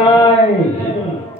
নাই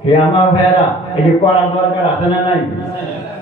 হে আমার ভাইয়েরা, এটি করার দরকার আছে না নাই?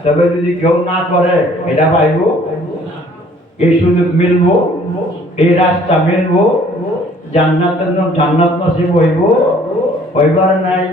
তবে যদি কেউ না করে এটা পাইব, এই সুযোগ মিলব, এই রাস্তা মিলব, জান্নাতের জান্নাত নসিব হইব, হইবার নাই।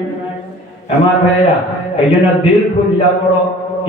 আমার ভাইয়েরা, এই জন্য দিল খুলিয়া করো,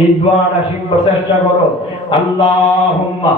এই দোয়াটা শিখবার চেষ্টা করো। আল্লাহুম্মা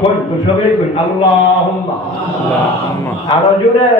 কোন সবাই কোন আল্লাহুম্মা, আরো জোরে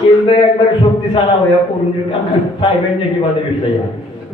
কিন্তু একবার শক্তি ছাড়া হইয়া করুন, চাইবেন নাকি বাদে বিষয়,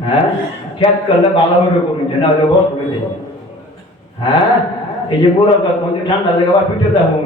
হ্যাঁ খেত করলে ভালো করে করুন, না হলে বস করে দেয়। হ্যাঁ এই যে পুরো ঠান্ডা লেগে বা পিঠে দেবো,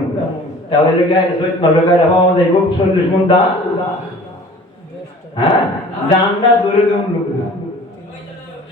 তাহলে গায়ে সৈত গায়ে হওয়া যায় খুব 40 ঘন্টা। হ্যাঁ জানটা ধরে দেব লোক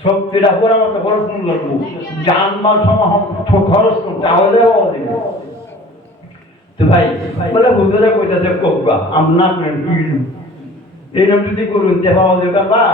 শক্তিটা পুরা মতো খরচ করবো, জানমাল খরচ করুন, তাহলে হওয়া যায়। তো ভাই বলে হুজুরে কইতাছে কোকবা আমরা এইরকম যদি করুন তে পাওয়া যাবে বা।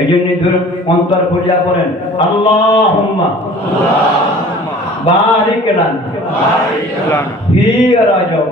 এই জন্য ধরুন অন্তর খুলিয়া করেন আল্লাহুম্মা বারিক লানা ফি রজব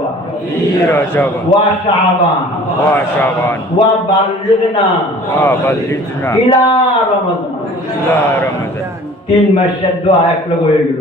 ওয়া শাবান ওয়া বাল্লিগনা ইলা রমাদান। 3 মাসের দোয়া এক লগ হয়ে গেল।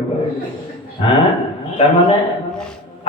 হ্যাঁ তার মানে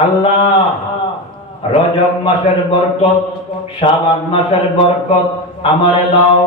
আল্লাহ রজব মাসের বরকত, শাবান মাসের বরকত আমারে দাও,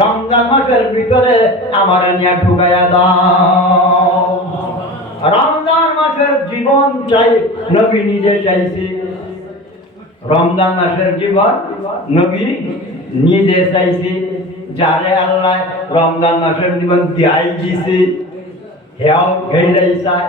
রমজান মাসের ভিতরে আমারে নিয়ে ঢুকাইয়া দাও। রমজান মাসের জীবন চাই, নবী নিজে চাইছে। রমজান মাসের জীবন নবী নিজে চাইছে। যারে আল্লাহ রমজান মাসের জীবন দিয়াই দিছে, হেও হেইলাই চায়।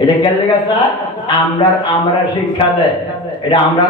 এটা কেন লেগেছে? আমরা শিক্ষা দেয়, এটা আমরা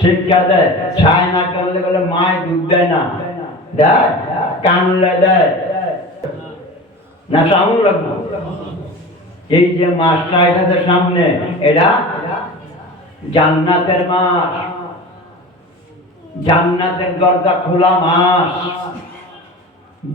শিক্ষা দেয়। ছায় না করলে বলে মায় দুধ দেয় না, দেয় কানলে দেয় না, সামনে লাগবো। এই যে মাসটা এটাতে সামনে, এটা জান্নাতের মাস, জান্নাতের দরজা খোলা মাস,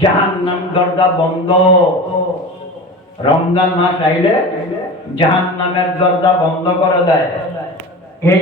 জাহান্নাম দরজা বন্ধ। রমজান মাস আইলে জাহান্নামের দরজা বন্ধ করে দেয়। এই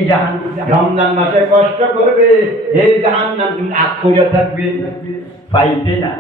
রমজান মাসে কষ্ট করবে, এই জাহান্নাম তুমি আগ করে থাকবে, পাইবে না।